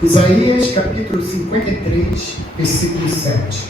Isaías capítulo 53, versículo 7.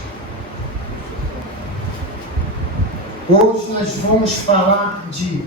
Hoje nós vamos falar de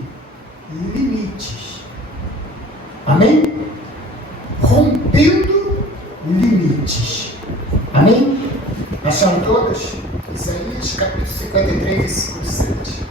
limites. Amém? Rompendo limites. Amém? Acharam todas? Isaías capítulo 53, versículo 7.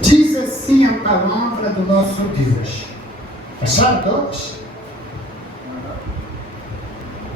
Diz assim a palavra do nosso Deus. Acharam todas?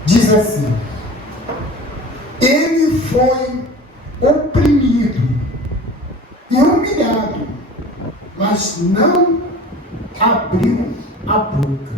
Diz assim: ele foi oprimido e humilhado, mas não abriu a boca.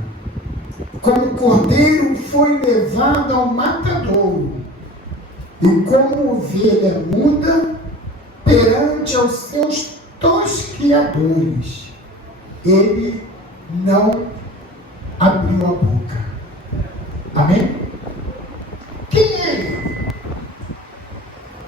Como cordeiro foi levado ao matadouro, e como ovelha muda perante aos seus tosquiadores, ele não abriu a boca. Amém? Quem é ele?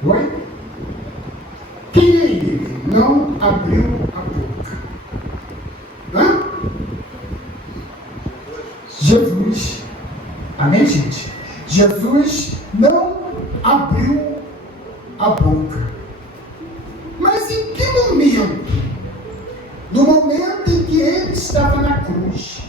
Oi? Quem é ele? Não abriu a boca. Hã? Jesus. Amém, gente? Jesus não abriu a boca. Mas em que momento? No momento em que ele estava na cruz.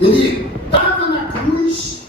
Ele estava na cruz,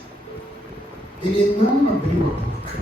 ele não abriu a boca.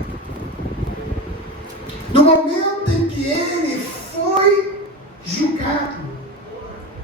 No momento em que ele foi julgado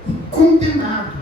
e condenado,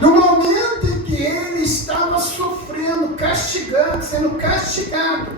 no momento em que ele estava sofrendo, sendo castigado,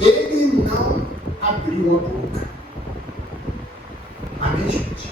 ele não abriu a boca. Amém, gente?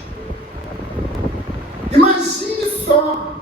Imagine só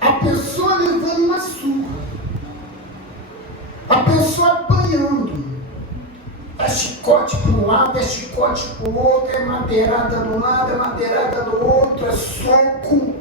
a pessoa levando uma surra, a pessoa apanhando, é chicote para um lado, é chicote para o outro, é madeirada de um lado, é madeirada do outro, é soco.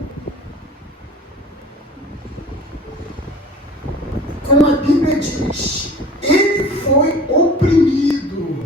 Como a Bíblia diz, ele foi oprimido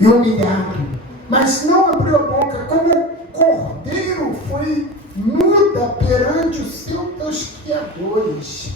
e humilhado, mas não abriu a boca. Como o cordeiro foi muda perante os seus tosquiadores.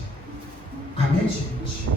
Amém, gente?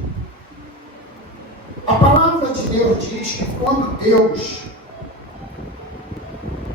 A palavra de Deus diz que quando Deus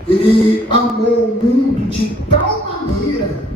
ele amou o mundo de tal maneira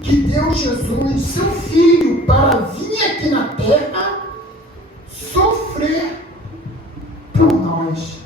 que deu Jesus, seu Filho, para vir aqui na terra sofrer por nós.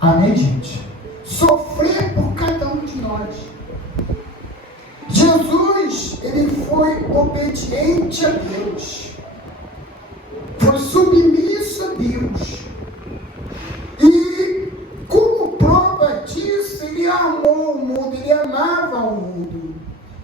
Amém, gente? Sofrer por cada um de nós. Jesus, ele foi obediente a Deus, foi submisso a Deus, e como prova disso, ele amou o mundo, ele amava o mundo,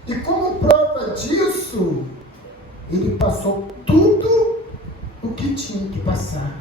e como prova disso, ele passou tudo o que tinha que passar.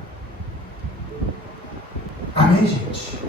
Amém, gente?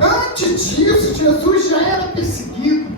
Antes disso, Jesus já era perseguido.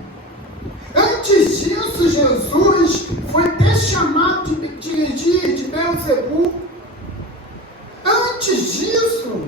Antes disso, Jesus foi até chamado de Beelzebul. Antes disso,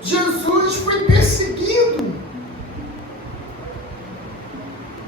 Jesus foi perseguido.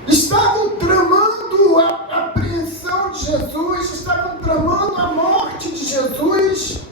Estavam tramando a apreensão de Jesus, estavam tramando a morte de Jesus.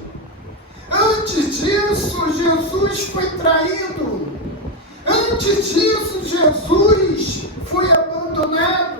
Antes disso, Jesus foi traído. Antes disso, Jesus foi abandonado.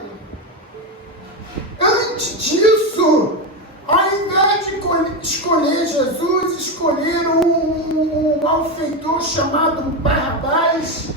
Antes disso, ao invés de escolher Jesus, escolheram um malfeitor chamado Barrabás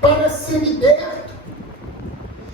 para ser liberto.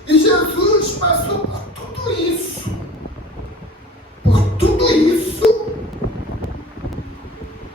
E Jesus passou por tudo isso. Por tudo isso,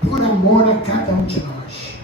por amor a cada um de nós.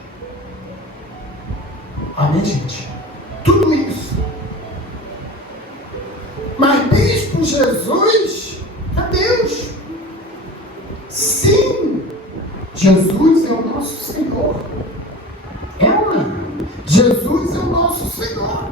Amém, gente? Tudo isso. Mas Bispo Jesus é Deus. Sim, Jesus é o nosso Senhor. Jesus é o nosso Senhor.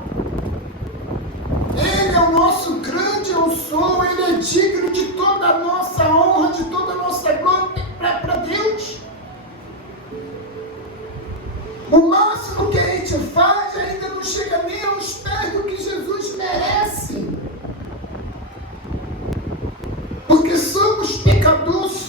Ele é o nosso grande eu sou. Ele é digno de toda a nossa honra, de toda a nossa glória para Deus. O máximo que a gente faz ainda não chega nem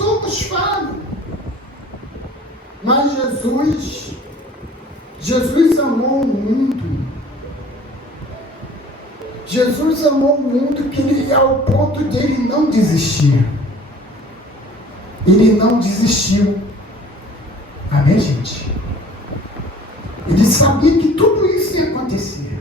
somos falhos. Mas Jesus amou o mundo. Jesus amou o mundo que ele, ao ponto de ele não desistir. Ele não desistiu. Amém, gente? Ele sabia que tudo isso ia acontecer.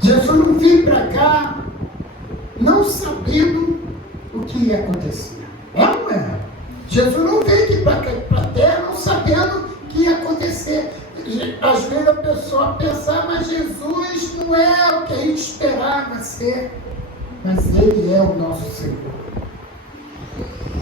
Jesus não veio para cá não sabendo o que ia acontecer. É ou não é? Jesus não veio aqui para a terra não sabendo o que ia acontecer. Às vezes a pessoa pensa, mas Jesus não é o que a gente esperava ser. Mas Ele é o nosso Senhor.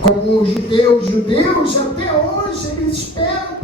Como os judeus até hoje, eles esperam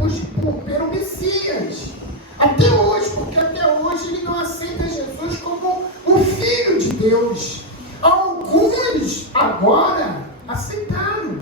pelo Messias. Até hoje, porque até hoje ele não aceita Jesus como o Filho de Deus. Alguns agora aceitaram.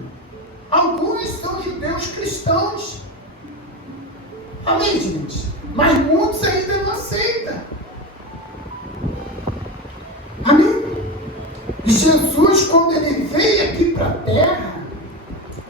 Alguns são judeus cristãos. Amém, gente? Mas muitos ainda não aceitam. Amém? E Jesus, quando ele veio aqui para a terra,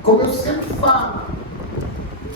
como eu sempre falo,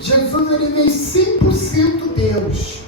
Jesus ele veio 100% Deus.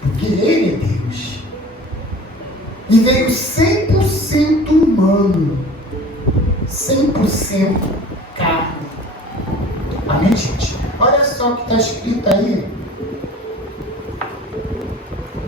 Porque ele é Deus. E veio 100% humano. 100% carne. Amém, gente? Olha só o que está escrito aí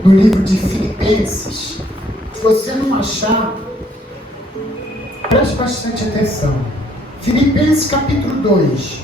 no livro de Filipenses. Se você não achar, preste bastante atenção. Filipenses capítulo 2,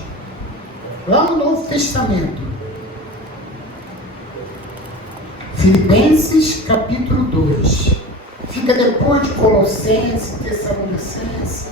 lá no Novo Testamento. Filipenses capítulo 2. Fica depois de Colossenses, Tessalonicenses.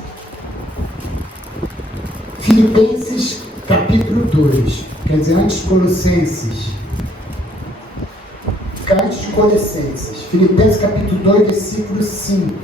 Filipenses capítulo 2. Quer dizer, antes de Colossenses. Fica antes de Colossenses. Filipenses capítulo 2, versículo 5.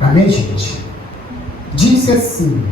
Amém, gente? Diz assim,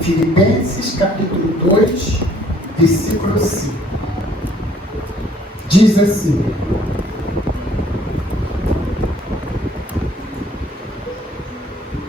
Filipenses capítulo 2, versículo 5. Diz assim: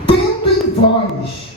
tendo em vós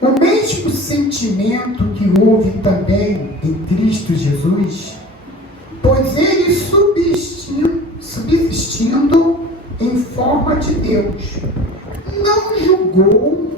o mesmo sentimento que houve também em Cristo Jesus, pois ele subsistindo em forma de Deus, não julgou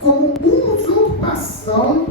como usurpação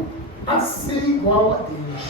a ser igual a Deus.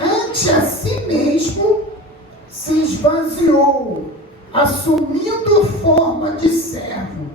Antes a si mesmo se esvaziou, assumindo forma de servo,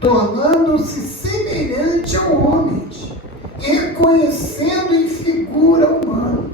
tornando-se semelhante a homens, reconhecendo em figura humana,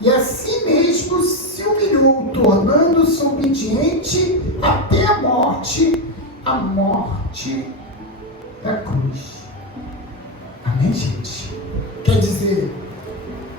e a si mesmo se humilhou, tornando-se obediente até a morte da cruz. Amém, gente? Quer dizer,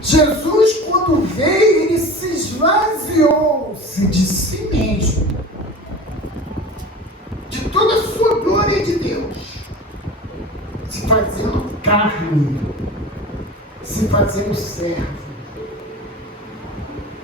Jesus, quando veio, ele se esvaziou-se de si mesmo, de toda a sua glória de Deus, se fazendo carne, se fazendo servo.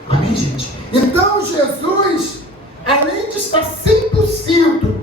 Amém, gente? Então, Jesus, além de estar 100%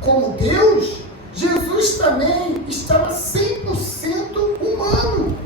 como Deus, Jesus também estava 100% humano.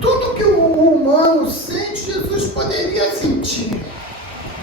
Tudo que o humano sente, Jesus poderia sentir.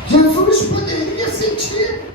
Jesus poderia sentir.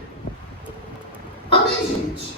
Amém, gente?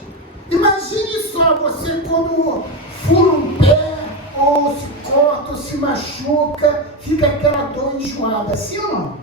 Imagine só você quando fura um pé, ou se corta, ou se machuca, fica aquela dor enjoada, assim ou não?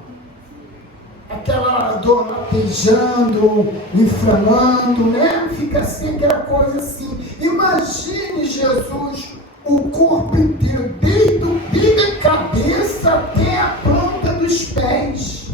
Aquela dor latejando, inflamando, né? Fica assim, aquela coisa assim. Imagine Jesus, o corpo inteiro, desde a cabeça até a planta dos pés.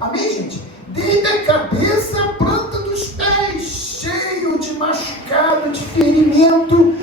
Amém, gente? Desde a cabeça à planta dos pés, cheio de machucado, de ferimento,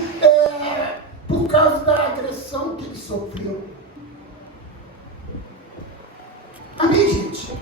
por causa da agressão que ele sofreu. Amém, gente?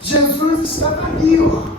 Jesus estava ali, ó.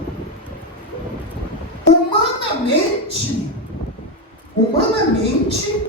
Humanamente,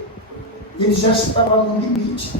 ele já estava no limite.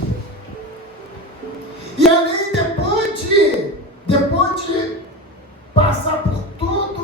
E além, depois depois de passar por todo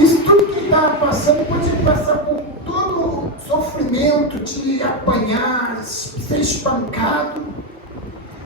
isso tudo que ele estava passando, depois de passar por todo o sofrimento de apanhar, ser espancado,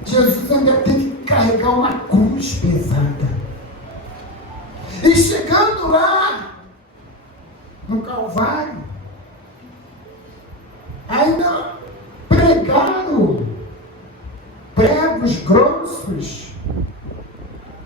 Jesus ainda teve que carregar uma cruz pesada. E chegando lá, no Calvário, ainda pregaram pregos grossos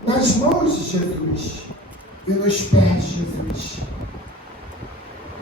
nas mãos de Jesus e nos pés de Jesus.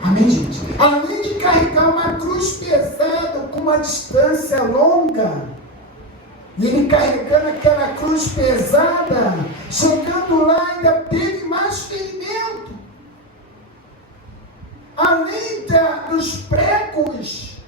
Amém, gente? Além de carregar uma cruz pesada com uma distância longa, e ele carregando aquela cruz pesada, chegando lá ainda teve mais ferimento. Além dos pregos,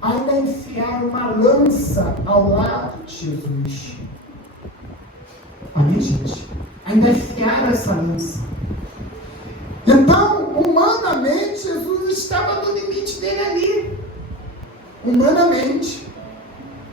ainda enfiaram uma lança ao lado de Jesus. Amém, gente? Ainda enfiaram essa lança. Então, humanamente, Jesus estava no limite dele ali. Humanamente.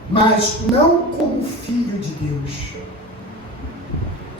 Mas não como filho de Deus.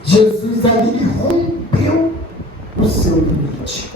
Jesus ali rompeu o seu limite.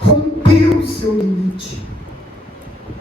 Rompeu o seu limite.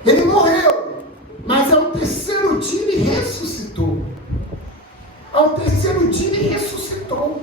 Ele morreu, mas ao terceiro dia ele ressuscitou. Ao terceiro dia ele ressuscitou.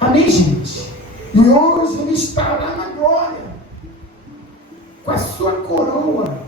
Amém, gente? E hoje ele está lá na glória, com a sua coroa,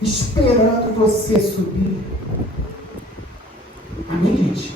esperando você subir. Amém, gente?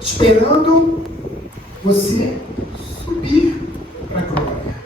Esperando você subir para a glória.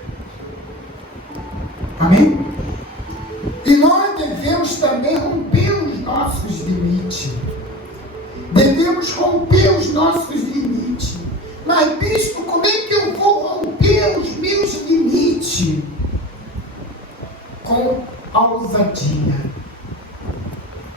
Amém? E nós devemos também romper os nossos limites. Devemos romper os nossos limites. Mas, bispo, como é que eu vou romper os meus limites? Com a ousadia.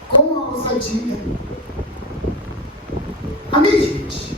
Com a ousadia. Amém, gente?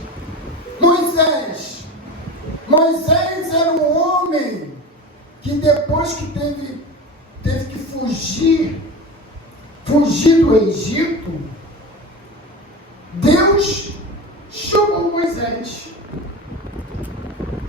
Moisés era um homem que depois que teve que fugir do Egito, Deus chamou Moisés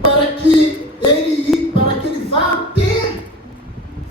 para que ele vá até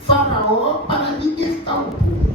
Faraó para libertar o povo.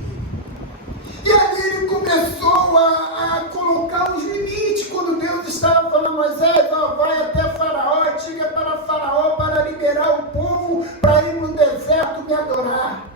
E ali ele começou a colocar os limites, quando Deus estava falando: Moisés, vai até Faraó, diga para Faraó para liberar o povo, para ir no deserto me adorar.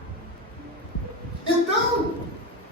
Então,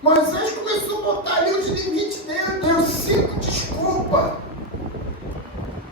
Moisés começou a botar ali os limites dele, deu 5 desculpas.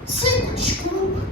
5 desculpas.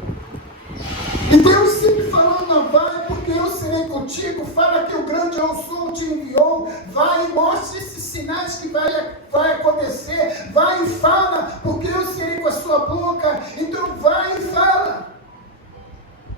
E Deus sempre falando: não vai, porque eu serei contigo, fala que o grande eu sou te enviou, vai e mostre esses sinais que vai acontecer, vai e fala, porque eu serei com a sua boca, então vai e fala.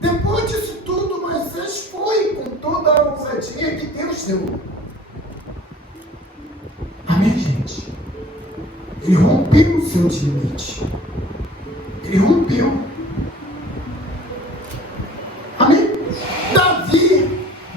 Depois disso tudo, Moisés foi com toda a ousadia que Deus deu. Amém, gente? Ele rompeu os seus limites. Ele rompeu. Amém?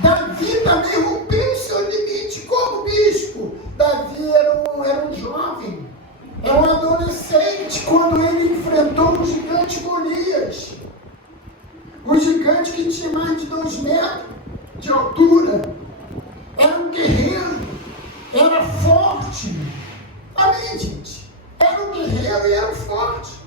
Davi também rompeu o seu limite. Como, bispo? Davi era um jovem, era um adolescente, quando ele enfrentou o gigante Golias. O gigante que tinha mais de 2 metros de altura. Era um guerreiro, era forte. Amém, gente? Era um guerreiro e era forte.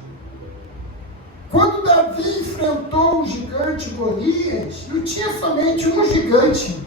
Quando Davi enfrentou o gigante Golias, não tinha somente um gigante,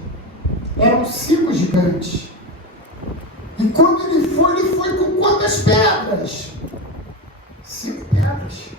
eram 5 gigantes. E quando ele foi com quantas pedras? 5 pedras.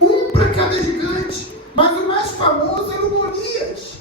Um para cada gigante. Mas o mais famoso era o Golias.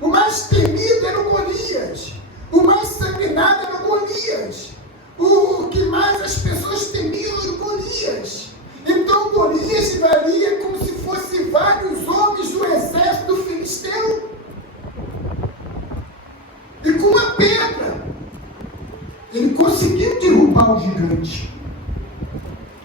O mais temido era o Golias. O mais sanguinário era o Golias. O que mais as pessoas temiam era o Golias. Então Golias valia como se fosse vários homens do exército filisteu. E com uma pedra, ele conseguiu derrubar o gigante.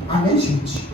Amém, gente?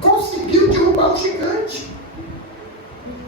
Conseguiu derrubar o gigante.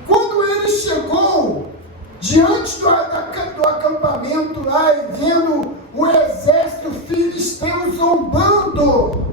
Quando ele chegou diante do acampamento lá e vendo o exército filisteu, filisteus zombando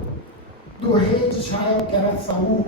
do rei de Israel, que era Saul,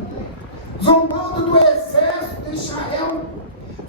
zombando do exército de Israel,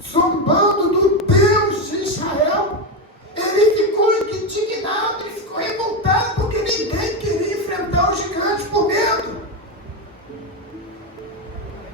zombando do Deus de Israel. Ele ficou indignado, ele ficou revoltado, porque ninguém queria enfrentar os gigantes por medo.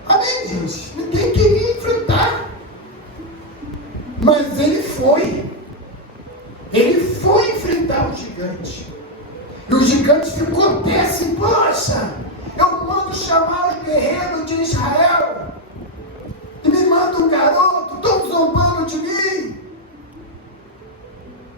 Amém, gente? Ninguém queria enfrentar. Mas ele foi. Ele foi enfrentar o gigante. E o gigante ficou até assim: poxa, eu mando chamar os guerreiros de Israel, e me manda um garoto, estão zombando de mim.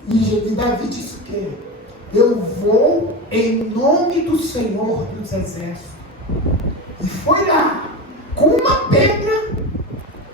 E Davi disse o quê? Eu vou em nome do Senhor dos Exércitos. E foi lá, com uma pedra,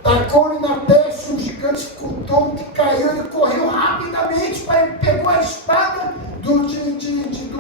tacou-lhe na testa, um gigante ficou tonto, caiu, ele correu rapidamente, pegou a espada do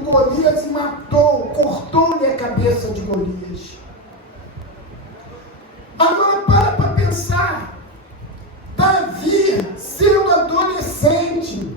Golias e matou, cortou-lhe a cabeça de Golias. Agora para pensar, Davi, sendo adolescente,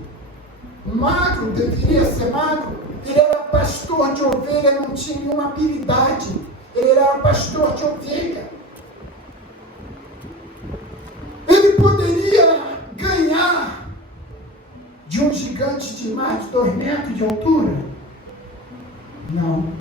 magro, deveria ser magro, ele era pastor de ovelha, não tinha nenhuma habilidade, ele era pastor de ovelha. Ele poderia ganhar de um gigante de mais de 2 metros de altura? Não.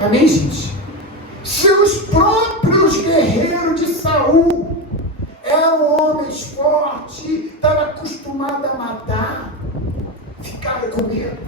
Amém, gente? Se os próprios guerreiros de Saul eram homens fortes, estavam acostumados a matar, ficaram com medo.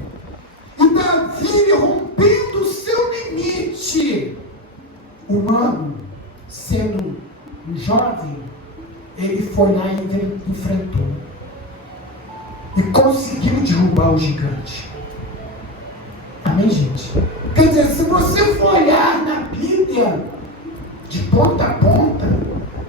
E Davi, rompendo o seu limite humano, sendo um jovem, ele foi lá e enfrentou. E conseguiu derrubar o gigante. Amém, gente? Quer dizer, se você for olhar na Bíblia, de ponta a ponta,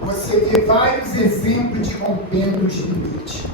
você vê vários exemplos de rompendo os limites.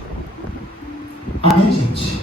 Amém, gente?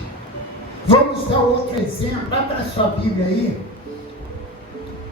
Vamos dar outro exemplo. Abra a sua Bíblia aí,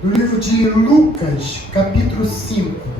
no livro de Lucas, capítulo 5.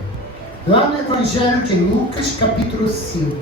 Lá no Evangelho de Lucas, capítulo 5.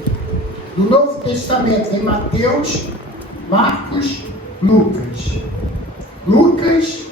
No Novo Testamento, em Mateus, Marcos, Lucas. Lucas,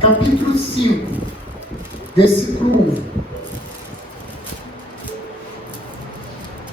capítulo 5, versículo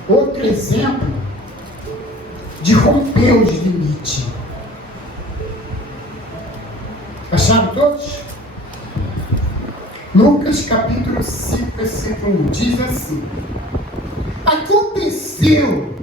1. Outro exemplo de romper os limites. Acharam todos? Lucas, capítulo 5, versículo 1, diz assim: aconteceu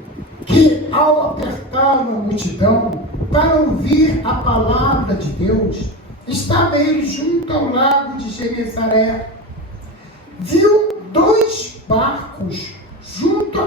que, ao apertar a multidão para ouvir a palavra de Deus, estava ele junto ao lago de Genezaré. Viu 2 barcos junto à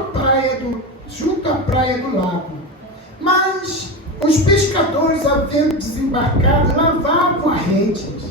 praia do lago, mas os pescadores, havendo desembarcado, lavavam as redes.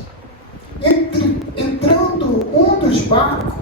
Entrando um dos barcos,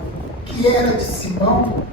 que era de Simão,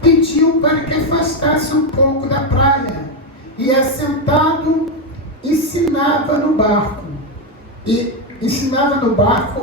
pediu para que afastasse um pouco da praia, e assentado ensinava no barco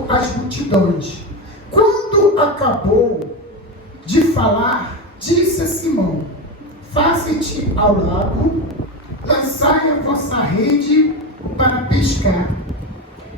as multidões. Quando acabou de falar, disse a Simão: faze-te ao lago, lançai a vossa rede para pescar.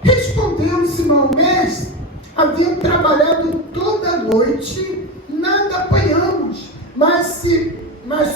Respondeu Simão: mestre, havendo trabalhado toda a noite, nada apanhamos, mas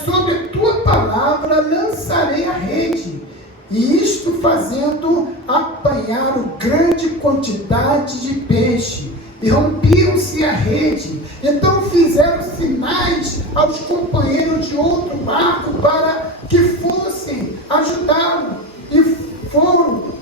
sob a tua palavra lançarei a rede. E isto fazendo, apanharam grande quantidade de peixe, e rompiam-se a rede. Então fizeram sinais aos companheiros de outro barco para que fossem ajudá-lo, e foram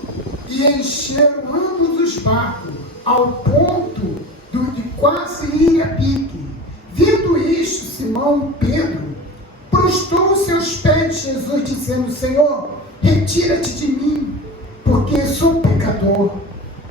e encheram ambos os barcos, ao ponto de quase ir a pique. Vendo isto, Simão Pedro prostrou-se aos pés de Jesus, dizendo: Senhor, retira-te de mim, porque sou pecador.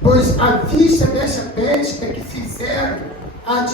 Pois à vista desta pesca que fizeram, a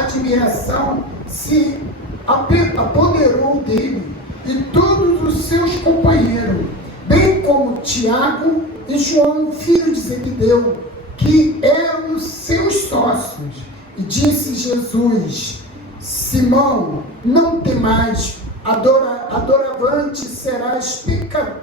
admiração se apoderou dele e todos os seus companheiros, bem como Tiago e João, filho de Zebedeu, que eram os seus sócios. E disse Jesus: Simão, não temais, adoravante serás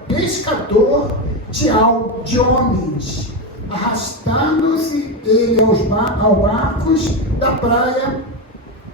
pescador de homens, arrastando-se ele aos barcos da praia,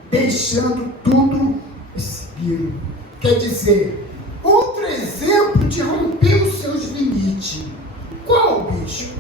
deixando tudo e seguindo. Quer dizer, outro exemplo de romper os seus limites. Qual, bispo?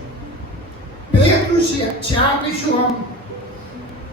Pedro, Tiago e João,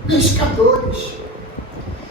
pescadores.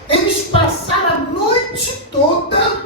Eles passaram a noite toda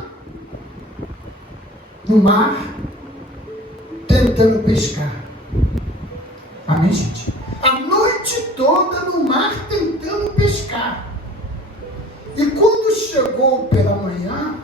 no mar, tentando pescar. Amém, gente? A noite toda no mar, tentando pescar. E quando chegou pela manhã,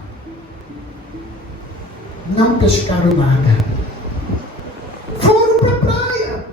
não pescaram nada. Foram para a praia,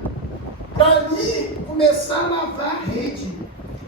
para ali começar a lavar a rede.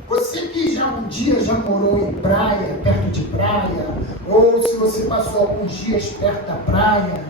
Você que um dia já morou em praia, perto de praia, ou se você passou alguns dias perto da praia,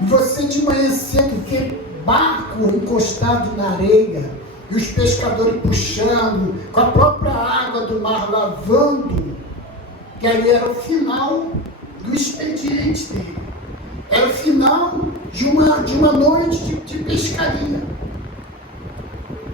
e você de manhã cedo vê barco encostado na areia, e os pescadores puxando, com a própria água do mar lavando, que ali era o final do expediente dele. Era o final de uma noite de pescaria.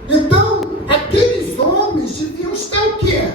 Então, aqueles homens deviam estar o quê?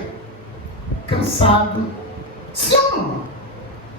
Cansados. Sim ou não?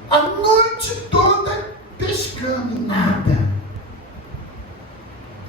A noite toda pescando e nada.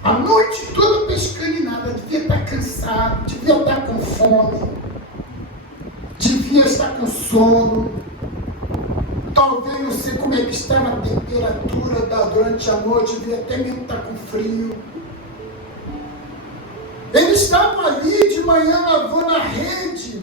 A noite toda pescando e nada. Devia estar cansado, devia estar com fome, devia estar com sono. Talvez não sei como é que estava a temperatura durante a noite, devia até mesmo estar com frio. Eles estavam ali de manhã lavando a rede,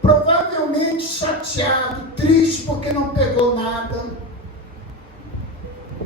provavelmente chateado, triste porque não pegou nada,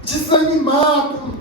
desanimado.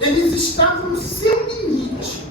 Eles estavam no seu limite.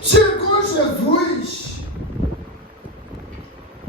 Chegou Jesus,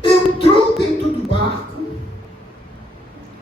entrou dentro do barco,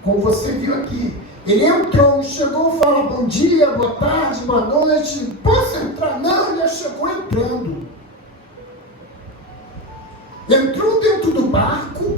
como você viu aqui. Ele entrou, chegou, falou bom dia, boa tarde, boa noite, posso entrar? Não, ele já chegou entrando. Entrou dentro do barco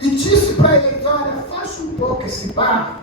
e disse para eles, olha, afasta um pouco esse barco,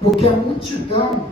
porque a multidão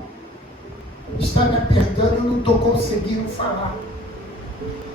está me apertando e eu não estou conseguindo falar.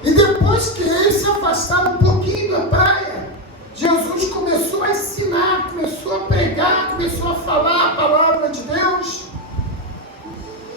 E depois que eles se afastaram um pouquinho da praia, Jesus começou a ensinar, começou a pregar, começou a falar a palavra de Deus.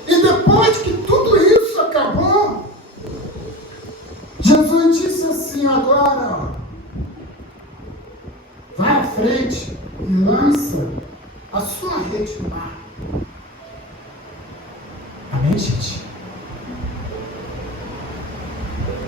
E depois que tudo isso acabou, Jesus disse assim, agora, vai à frente e lança a sua rede no mar. Amém, gente?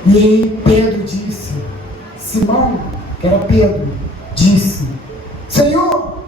E Pedro disse, Simão, que era Pedro, disse, Senhor,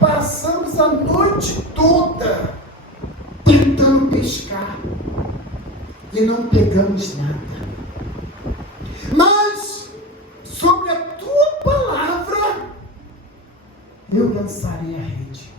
passamos a noite toda tentando pescar e não pegamos nada. Mas, sobre a tua palavra, eu lançarei a rede.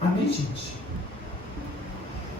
Amém, gente?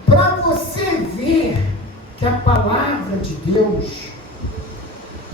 Para você ver que a palavra de Deus,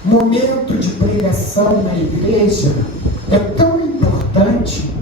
momento de pregação na igreja, é tão importante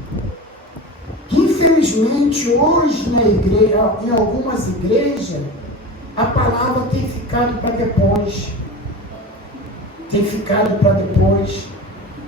que infelizmente hoje na igreja, em algumas igrejas, a palavra tem ficado para depois.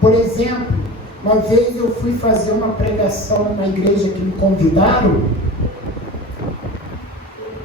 Por exemplo, uma vez eu fui fazer uma pregação numa igreja que me convidaram.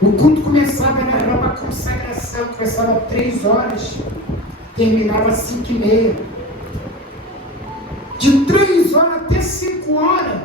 O culto começava, era uma consagração, começava 3 horas, terminava 5h30. De 3 horas até 5 horas,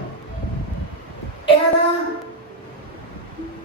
era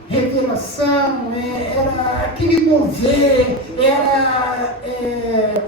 revelação, era aquele mover, era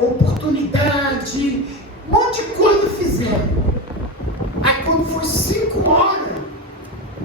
oportunidade, um monte de coisa fizeram. Aí quando foi 5 horas,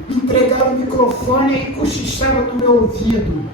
entregaram o microfone e cochicharam no meu ouvido.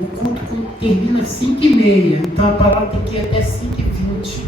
O culto termina às 5h30, então a palavra tem que ir até 5h20.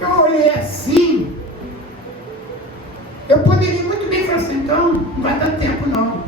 Eu olhei assim, eu poderia muito bem falar assim, então não vai dar tempo não.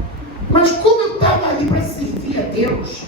Mas como eu estava ali para servir a Deus,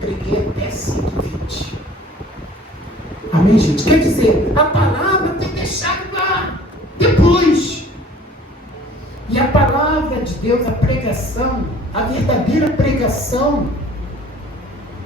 preguei até 5h20. Amém, gente? Quer dizer, a palavra tem deixado lá, depois. E a palavra de Deus, a pregação, a verdadeira pregação,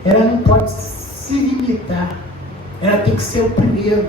ela não pode se limitar. Ela tem que ser o primeiro.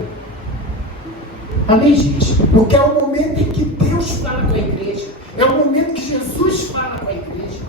Amém, gente? Porque é o momento em que Deus fala com a igreja. É o momento que Jesus fala com a igreja.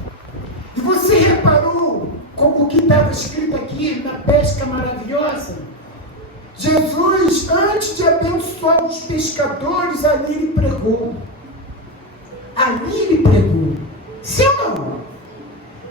E você reparou com o que estava escrito aqui na pesca maravilhosa? Jesus, antes de abençoar os pescadores, ali ele pregou. Ali ele pregou. Sim ou não?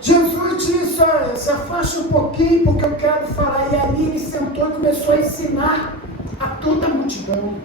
Jesus disse, olha, se afasta um pouquinho porque eu quero falar. E ali ele sentou e começou a ensinar a toda a multidão.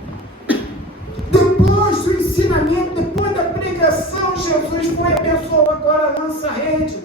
Depois do ensinamento, depois da pregação, Jesus foi e abençoou, agora lança a rede.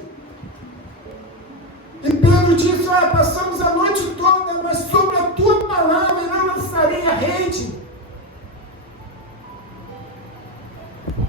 E Pedro disse, olha, passamos a noite toda, mas sobre a tua palavra eu lançarei a rede.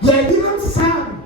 E aí lançaram.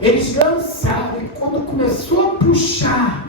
Eles lançaram, e quando começou a puxar,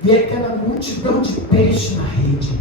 veio aquela multidão de peixe na rede.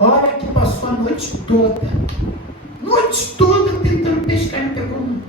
Olha que passou a noite toda tentando pescar e não pegou um.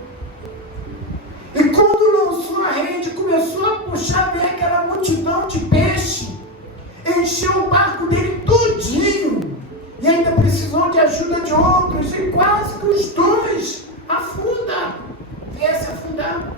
E quando lançou a rede, começou a puxar, veio aquela multidão de peixe, encheu o barco dele todinho, e ainda precisou de ajuda de outros, e quase que os dois viesse afundar.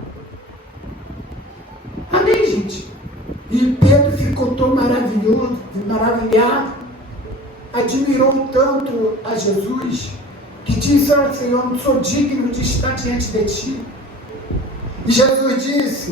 Amém, gente? E Pedro ficou tão maravilhado, admirou tanto a Jesus, que disse, olha, Senhor, não sou digno de estar diante de ti. E Jesus disse,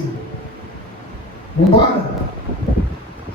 vamos embora.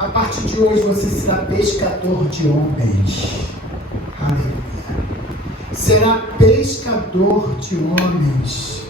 A partir de hoje você será pescador de homens. Aleluia. Será pescador de homens.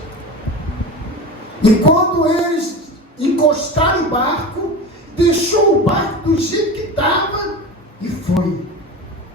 E quando eles encostaram o barco, deixou o barco do jeito que estava e foi.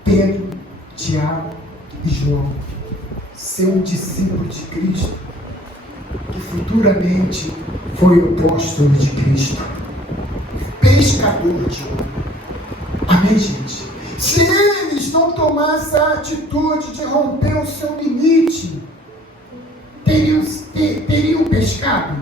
Pedro, Tiago e João, ser um discípulo de Cristo, que futuramente foi o apóstolo de Cristo, pescador de homem. Amém, gente? Se eles não tomassem a atitude de romper o seu limite, teriam pescado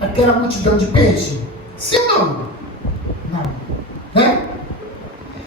aquela multidão de peixe? Sim ou não? Não. Né?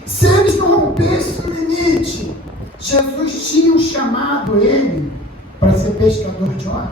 Se eles não rompessem o limite, Jesus tinha chamado ele para ser pescador de homem?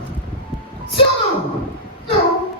Sim ou não? Não.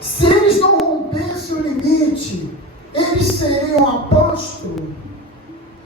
Se eles não rompessem o limite, eles seriam apóstolos?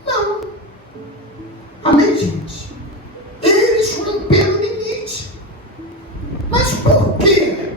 Não. Amém, gente? Eles romperam o limite. Mas por quê?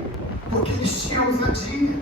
Porque eles tinham ousadia.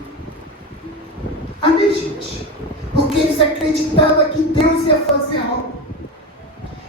Amém, gente? Porque eles acreditavam que Deus ia fazer algo.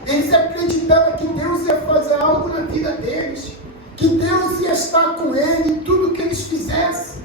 Eles acreditavam que Deus ia fazer algo na vida deles. Que Deus ia estar com ele em tudo que eles fizessem.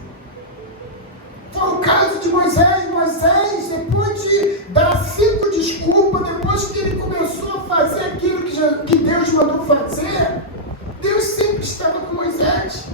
Foi o caso de Moisés. Moisés, depois de dar 5 desculpas, depois que ele começou a fazer aquilo que Deus mandou fazer, Deus sempre estava com Moisés.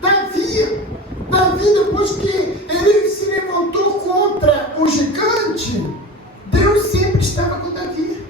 Davi, depois que ele se levantou contra o gigante, Deus sempre estava com Davi.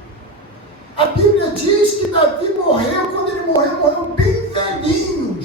A Bíblia diz que Davi morreu, quando ele morreu bem velhinho,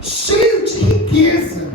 cheio de riqueza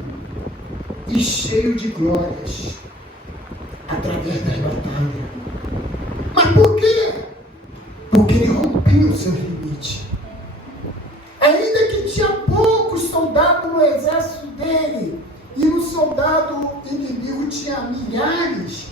e cheio de glórias, através das batalhas. Mas por quê? Porque ele rompeu o seu limite. Ainda que tinha poucos soldados no exército dele, e o soldado inimigo tinha milhares,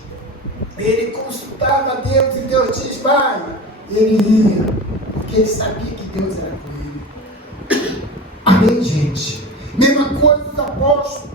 ele consultava a Deus e Deus diz, vai. Ele ia, porque ele sabia que Deus era com ele. Amém, gente? Mesma coisa dos apóstolos.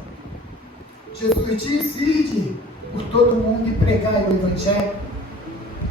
Jesus disse, ide por todo mundo e pregai o Evangelho.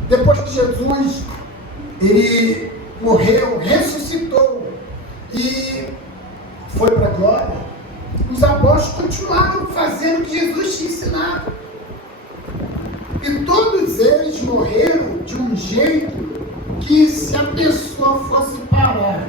Depois que Jesus, ele morreu, ressuscitou e foi para a glória, os apóstolos continuaram fazendo o que Jesus tinha ensinado. E todos eles morreram de um jeito que, se a pessoa fosse parar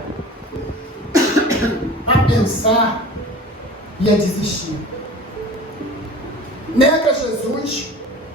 a pensar, ia desistir. nega Jesus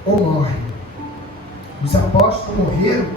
ou morre. Os apóstolos morreram,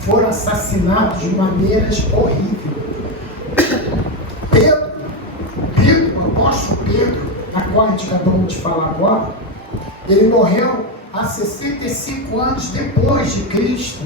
foram assassinados de maneiras horríveis. Pedro, o apóstolo Pedro, a qual a gente acabou de falar agora, ele morreu há 65 anos depois de Cristo,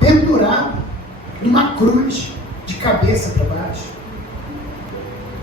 pendurado numa cruz, de cabeça para baixo.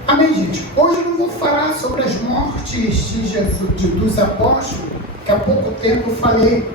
Amém, gente? Hoje eu não vou falar sobre as mortes de Jesus, dos apóstolos, que há pouco tempo eu falei.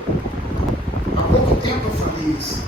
Há pouco tempo eu falei isso.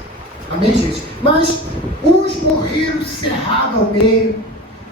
Amém, gente? Mas uns morreram cerrados ao meio,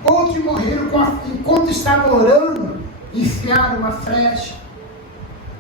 outros morreram enquanto estavam orando, enfiaram uma flecha.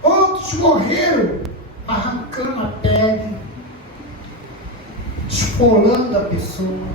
Outros morreram arrancando a pele, esfolando a pessoa.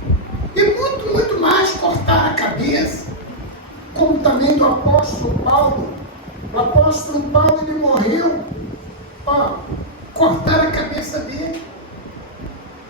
E muito, muito mais cortaram a cabeça, como também do apóstolo Paulo. O apóstolo Paulo, ele morreu, cortaram a cabeça dele.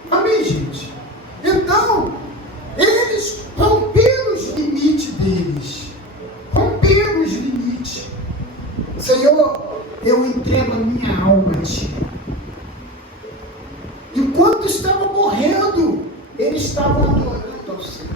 Amém, gente? Então, eles romperam os limites deles. Romperam os limites. Senhor, eu entrego a minha alma a Ti. Enquanto estavam morrendo, eles estavam adorando ao Senhor.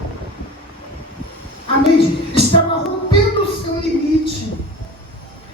Amém, gente? Estavam rompendo o seu limite.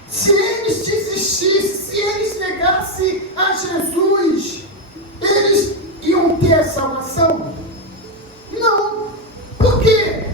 Se eles desistissem, se eles negassem a Jesus, eles iam ter a salvação? Não. Por quê?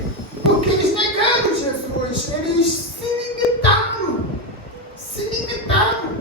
Porque eles negaram Jesus. Eles se limitaram. Se limitaram.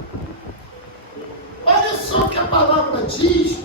Olha só o que a palavra diz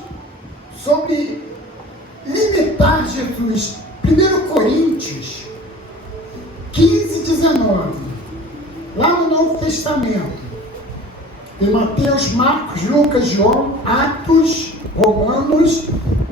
sobre limitar Jesus. 1 Coríntios 15, 19. Lá no Novo Testamento. Em Mateus, Marcos, Lucas, João, Atos, Romanos,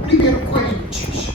1 Coríntios.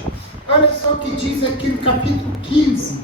Olha só o que diz aqui no capítulo 15,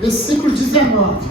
versículo 19.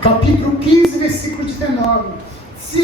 Capítulo 15, versículo 19. Se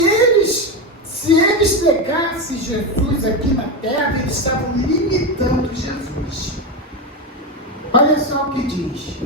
eles negassem Jesus aqui na terra, eles estavam limitando Jesus. Olha só o que diz.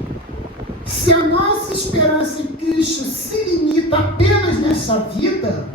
Se a nossa esperança em Cristo se limita apenas nessa vida,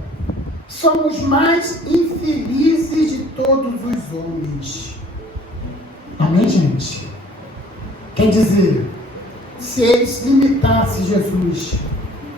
somos mais infelizes de todos os homens. Amém, gente? Quer dizer, se eles limitassem Jesus,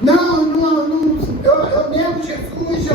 eu nego Jesus,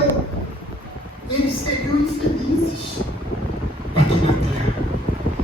eles seriam infelizes aqui na terra.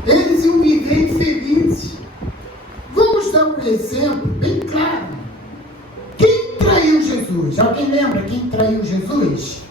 Eles iam viver infelizes. Vamos dar um exemplo bem claro. Quem traiu Jesus? Alguém lembra quem traiu Jesus?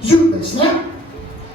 Judas, né?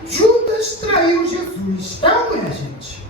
Judas traiu Jesus. É ou não é, gente?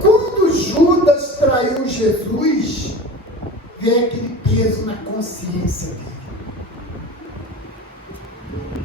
Quando Judas traiu Jesus, veio aquele peso na consciência dele.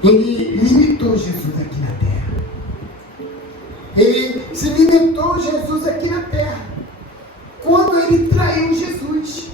Ele limitou Jesus aqui na terra. Ele se limitou Jesus aqui na terra. Quando ele traiu Jesus,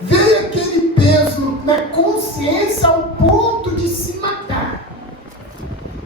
veio aquele peso na consciência ao ponto de se matar.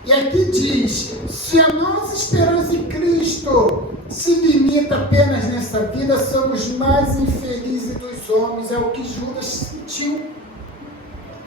E aqui diz, se a nossa esperança em Cristo se limita apenas nessa vida, somos mais infelizes dos homens. É o que Judas sentiu.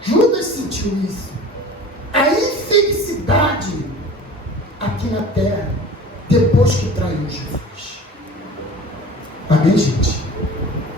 Judas sentiu isso. A infelicidade aqui na terra, depois que traiu Jesus. Amém, gente?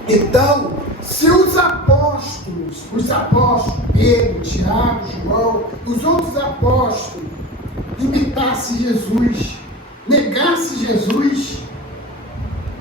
Então, se os apóstolos, Pedro, Tiago, João, os outros apóstolos, imitassem Jesus, negassem Jesus,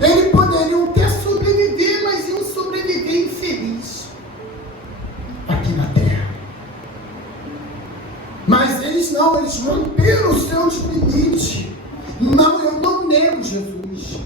eles poderiam até sobreviver, mas iam sobreviver infeliz aqui na terra. Mas eles não, eles romperam os seus limites. Não, eu não nego Jesus.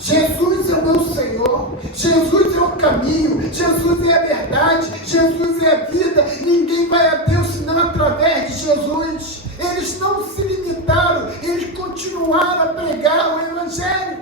Jesus é o meu Senhor. Jesus é o caminho. Jesus é a verdade. Jesus é a vida. Ninguém vai a Deus senão através de Jesus. Eles não se limitaram. Eles continuaram a pregar o Evangelho.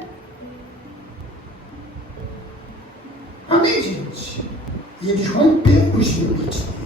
Amém, gente? E eles romperam os limites dele.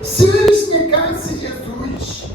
Se eles negassem Jesus,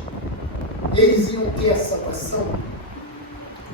eles iam ter a salvação?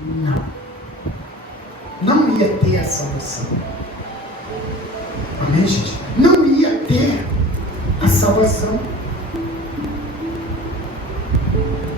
Não. Não ia ter a salvação. Amém, gente? Não ia ter a salvação.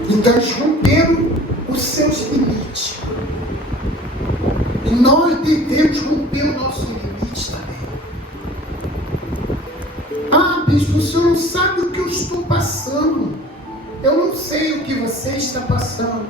Então eles romperam os seus limites. E nós devemos romper o nosso limite também. Ah, bispo, o senhor não sabe o que eu estou passando. Eu não sei o que você está passando.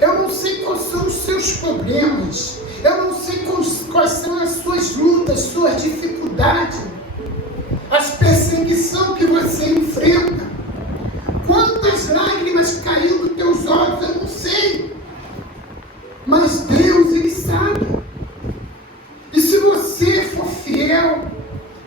Eu não sei quais são os seus problemas. Eu não sei quais são as suas lutas, suas dificuldades, as perseguições que você enfrenta. Quantas lágrimas caíram dos teus olhos, eu não sei. Mas Deus, Ele sabe. E se você for fiel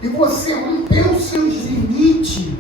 e você romper os seus limites,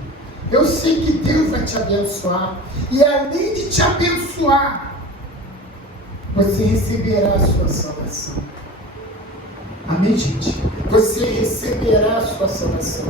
eu sei que Deus vai te abençoar. E além de te abençoar, você receberá a sua salvação. Amém, gente? Você receberá a sua salvação.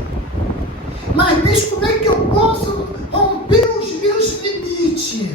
Mas, bispo, como é que eu posso romper os meus limites?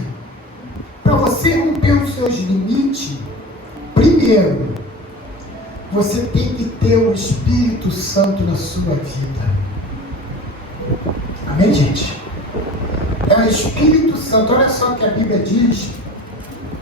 Para você romper os seus limites, primeiro, você tem que ter o Espírito Santo na sua vida. Amém, gente? É o Espírito Santo. Olha só o que a Bíblia diz.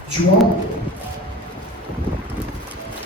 João,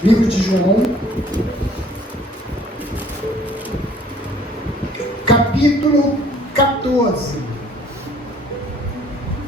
livro de João, capítulo 14,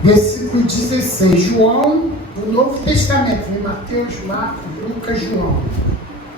versículo 16. João, do Novo Testamento, em Mateus, Marcos, Lucas, João.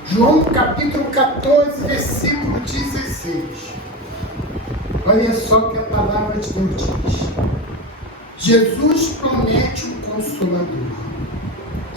João, capítulo 14, versículo 16. Olha só o que a palavra de Deus diz. Jesus promete um Consolador.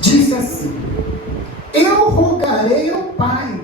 Diz assim: eu rogarei ao Pai,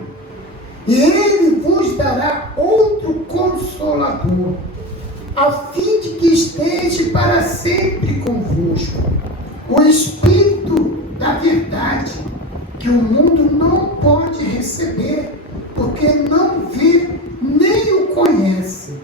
e Ele vos dará outro Consolador, a fim de que esteja para sempre convosco, o Espírito da verdade, que o mundo não pode receber, porque não vê nem o conhece.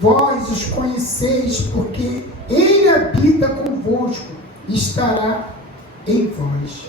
Vós os conheceis, porque Ele habita convosco e estará em vós.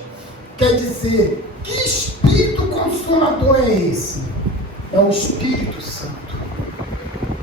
Quer dizer, que Espírito Consolador é esse? É o Espírito Santo.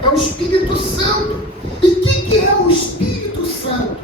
É o Espírito Santo. E o que é o Espírito Santo?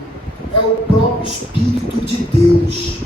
É o próprio Espírito de Deus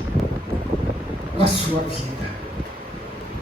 na sua vida.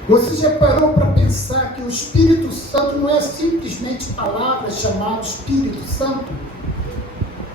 Você já parou para pensar que o Espírito Santo não é simplesmente palavra chamada Espírito Santo?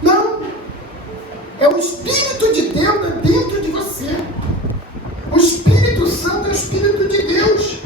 Não! É o Espírito de Deus dentro de você. O Espírito Santo é o Espírito de Deus.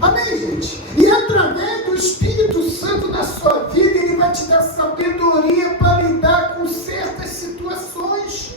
Amém, gente? E através do Espírito Santo na sua vida, Ele vai te dar sabedoria para lidar com certas situações.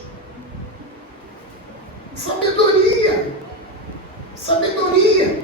Sabedoria. Sabedoria.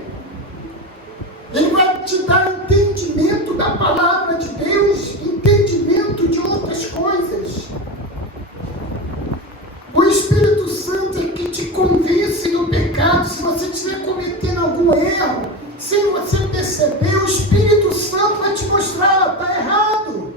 Ele vai te dar entendimento da palavra de Deus, entendimento de outras coisas. O Espírito Santo é que te convence do pecado. Se você estiver cometendo algum erro, sem você perceber, o Espírito Santo vai te mostrar: está errado.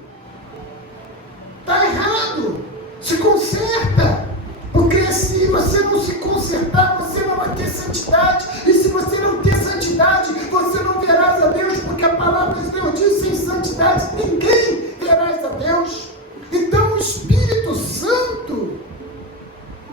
Está errado. Se conserta. Porque se você não se consertar, você não vai ter santidade. E se você não ter santidade, você não verás a Deus. Porque a palavra de Deus diz: sem santidade ninguém verás a Deus. Então o Espírito Santo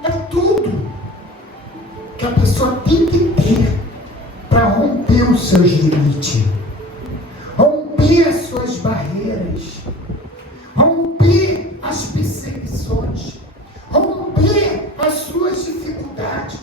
é tudo que a pessoa tem que ter para romper os seus limites, romper as suas barreiras, romper as perseguições, romper as suas dificuldades,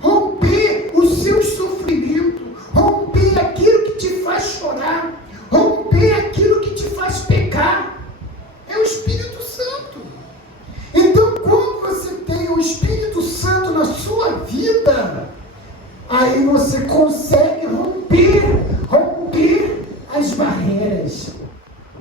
romper os seus sofrimentos, romper aquilo que te faz chorar, romper aquilo que te faz pecar. É o Espírito Santo. Então, quando você tem o Espírito Santo na sua vida, aí você consegue romper as barreiras,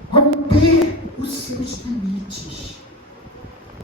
romper os seus limites.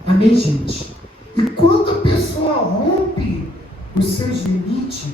Amém, gente? E quando a pessoa rompe os seus limites,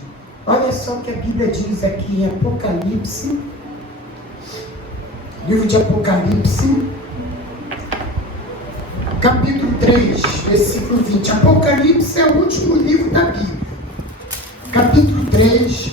olha só o que a Bíblia diz aqui em Apocalipse, livro de Apocalipse, capítulo 3, versículo 20. Apocalipse é o último livro da Bíblia. Capítulo 3,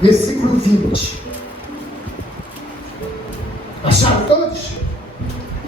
versículo 20. Acharam todos?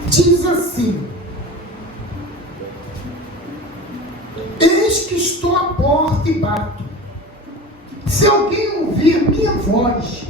Diz assim: eis que estou à porta e bato. Se alguém ouvir a minha voz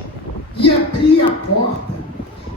e abrir a porta,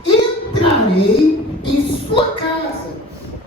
entrarei em sua casa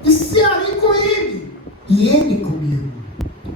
e cearei com ele, e ele comigo.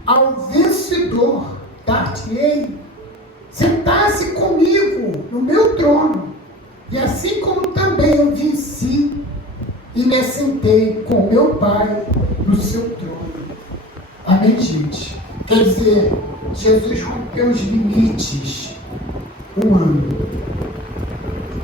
Ao vencedor dar-te-ei sentar-se comigo no meu trono, e assim como também eu venci e me assentei com meu Pai no seu trono. Amém, gente? Quer dizer, Jesus rompeu os limites humanos.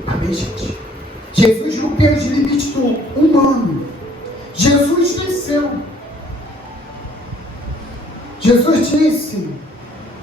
Amém, gente? Jesus rompeu os limites do humano. Jesus venceu. Jesus disse: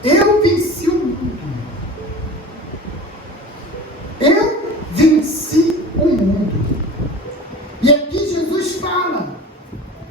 eu venci o mundo. Eu venci o mundo. E aqui Jesus fala: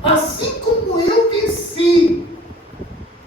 assim como eu venci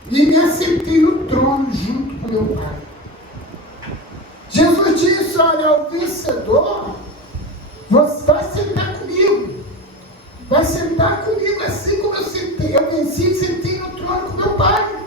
e me assentei no trono junto com meu Pai. Jesus disse: olha, o vencedor, você vai sentar comigo. Vai sentar comigo assim como eu sentei. Eu venci e sentei no trono com meu Pai.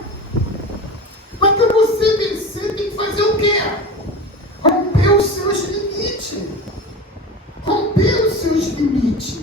Mas para você vencer, tem que fazer o quê? Romper os seus limites. Romper os seus limites.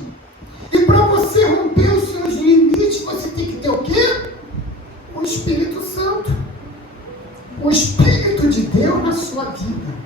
E para você romper os seus limites, você tem que ter o quê? O Espírito Santo. O Espírito de Deus na sua vida.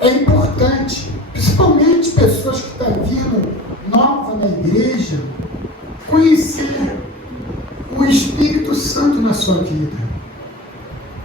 É importante, principalmente pessoas que estão vindo nova na igreja, conhecer o Espírito Santo na sua vida.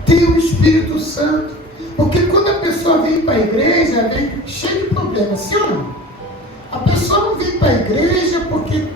Ter o Espírito Santo. Porque quando a pessoa vem para a igreja, vem cheia de problemas, sim ou não? A pessoa não vem para a igreja porque,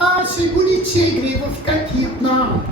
achei bonitinha a igreja, vou ficar aqui. Não.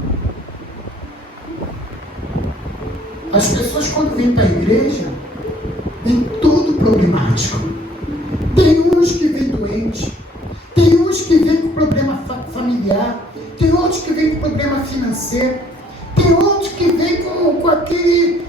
As pessoas quando vêm para a igreja, vêm todo problemático. Tem uns que vêm doentes, tem uns que vêm com problema familiar, tem outros que vêm com problema financeiro, tem outros que vêm com aquele,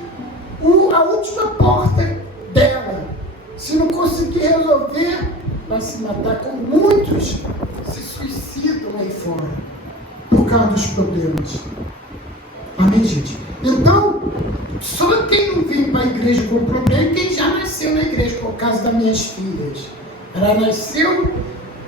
a última porta dela. Se não conseguir resolver, vai se matar. Com muitos se suicidam aí fora por causa dos problemas. Amém, gente? Então, só quem não vem para a igreja com problema é quem já nasceu na igreja. Por causa das minhas filhas, ela nasceu,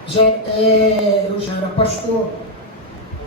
eu já era pastor,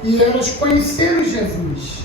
e elas conheceram Jesus.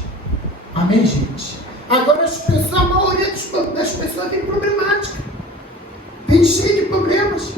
Amém, gente? Agora a maioria das pessoas tem problemática, vem cheio de problemas.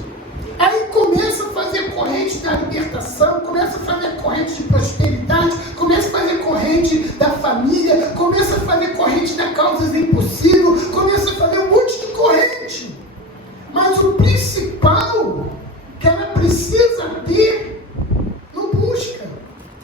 Aí começa a fazer corrente da libertação, começa a fazer corrente de prosperidade, começa a fazer corrente da família, começa a fazer corrente da causas impossíveis, começa a fazer um monte de corrente. Mas o principal que ela precisa ter, não busca,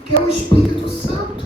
que é o Espírito Santo.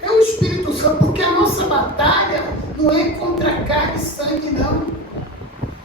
É o Espírito Santo, porque a nossa batalha não é contra carne e sangue, não.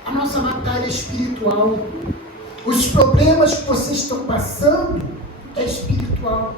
A nossa batalha é espiritual. Os problemas que vocês estão passando é espiritual.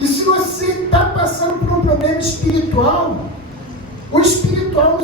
E se você está passando por um problema espiritual, o espiritual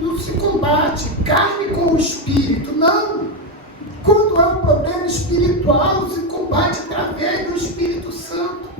não se combate, carne com o espírito, não. Quando é um problema espiritual, se combate através do Espírito Santo.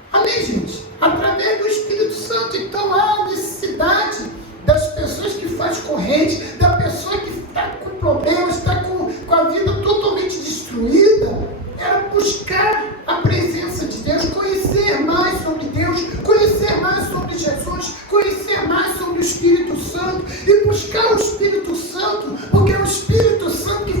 Amém, gente? Através do Espírito Santo. Então há a necessidade das pessoas que fazem corrente, da pessoa que está com problemas, está com a vida totalmente destruída, era buscar a presença de Deus, conhecer mais sobre Deus, conhecer mais sobre Jesus, conhecer mais sobre o Espírito Santo e buscar o Espírito Santo, porque é o Espírito Santo que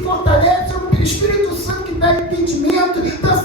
fortalece, é o Espírito Santo que dá entendimento, dá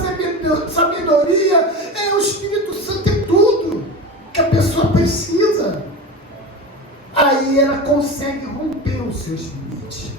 sabedoria, é o Espírito Santo, é tudo que a pessoa precisa. Aí ela consegue romper os seus limites.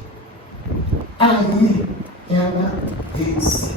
Aí ela vence.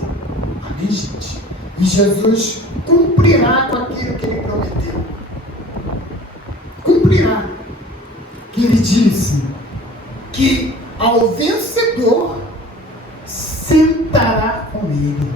Amém, gente? E Jesus cumprirá com aquilo que ele prometeu. Cumprirá. ele disse que ao vencedor sentará com ele.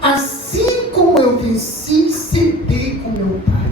Assim como eu venci, sentei com meu Pai.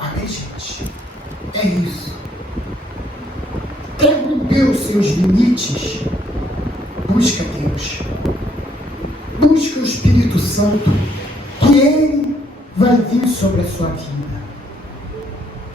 Amém, gente? É isso. Quer romper os seus limites? Busca Deus. Busca o Espírito Santo, que Ele vai vir sobre a sua vida.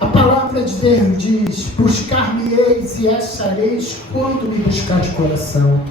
A palavra de Deus diz: buscar-me-eis e achareis quando me buscar de coração.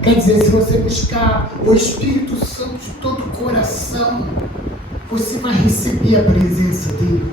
Quer dizer, se você buscar o Espírito Santo de todo o coração, você vai receber a presença dEle.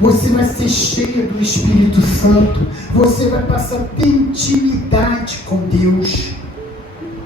Você vai ser cheio do Espírito Santo. Você vai passar a ter intimidade com Deus.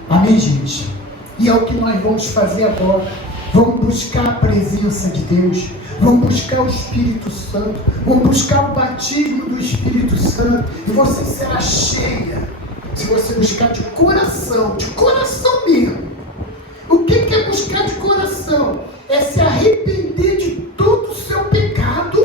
Amém, gente? E é o que nós vamos fazer agora. Vamos buscar a presença de Deus. Vamos buscar o Espírito Santo. Vamos buscar o batismo do Espírito Santo. E você será cheia. Se você buscar de coração mesmo. O que é buscar de coração? É se arrepender de todo o seu pecado,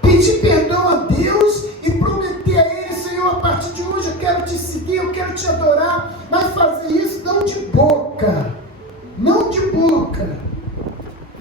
pedir perdão a Deus e prometer a Ele: Senhor, a partir de hoje eu quero te seguir, eu quero te adorar, mas fazer isso não de boca,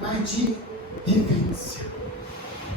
mas de vivência.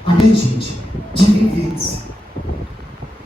Amém, gente? De vivência.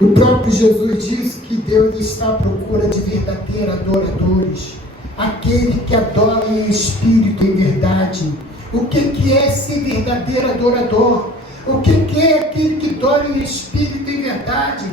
O próprio Jesus disse que Deus está à procura de verdadeiros adoradores, aquele que adora em espírito e em verdade. O que é ser verdadeiro adorador? O que é aquele que adora em espírito e em verdade?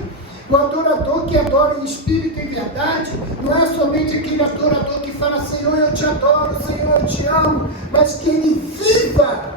O adorador que adora em espírito e em verdade não é somente aquele adorador que fala: Senhor, eu te adoro, Senhor, eu te amo, mas que ele viva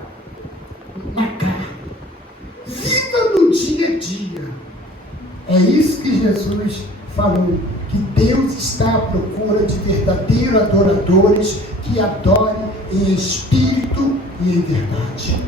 na carne, viva no dia a dia. É isso que Jesus falou, que Deus está à procura de verdadeiros adoradores que adorem em espírito e em verdade.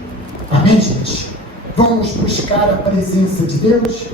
Amém, gente? Vamos buscar a presença de Deus?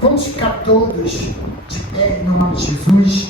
Vamos ficar todos de pé em nome de Jesus.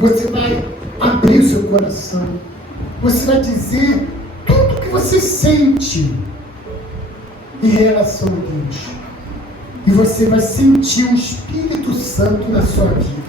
Você vai abrir o seu coração. Você vai dizer tudo o que você sente em relação a Deus. E você vai sentir o Espírito Santo na sua vida.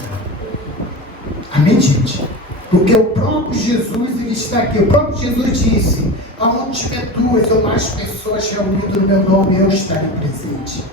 Amém, gente? Porque o próprio Jesus, ele está aqui. O próprio Jesus disse: aonde tiver 2 ou mais pessoas reunidas no meu nome, eu estarei presente.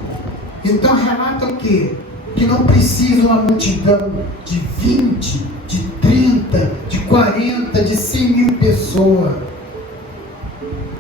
Então relata o quê? Que não precisa uma multidão de 20, de 30, de 40, de 100 mil pessoas.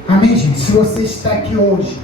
Amém, gente? Se você está aqui hoje,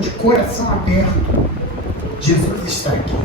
de coração aberto, Jesus está aqui.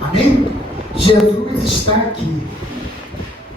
Amém? Jesus está aqui.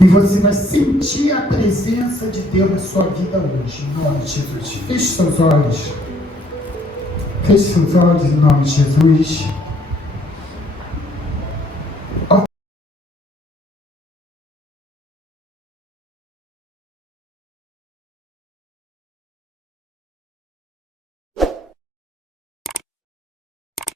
E você vai sentir a presença de Deus na sua vida hoje, em nome de Jesus. Feche seus olhos. Feche seus olhos em nome de Jesus.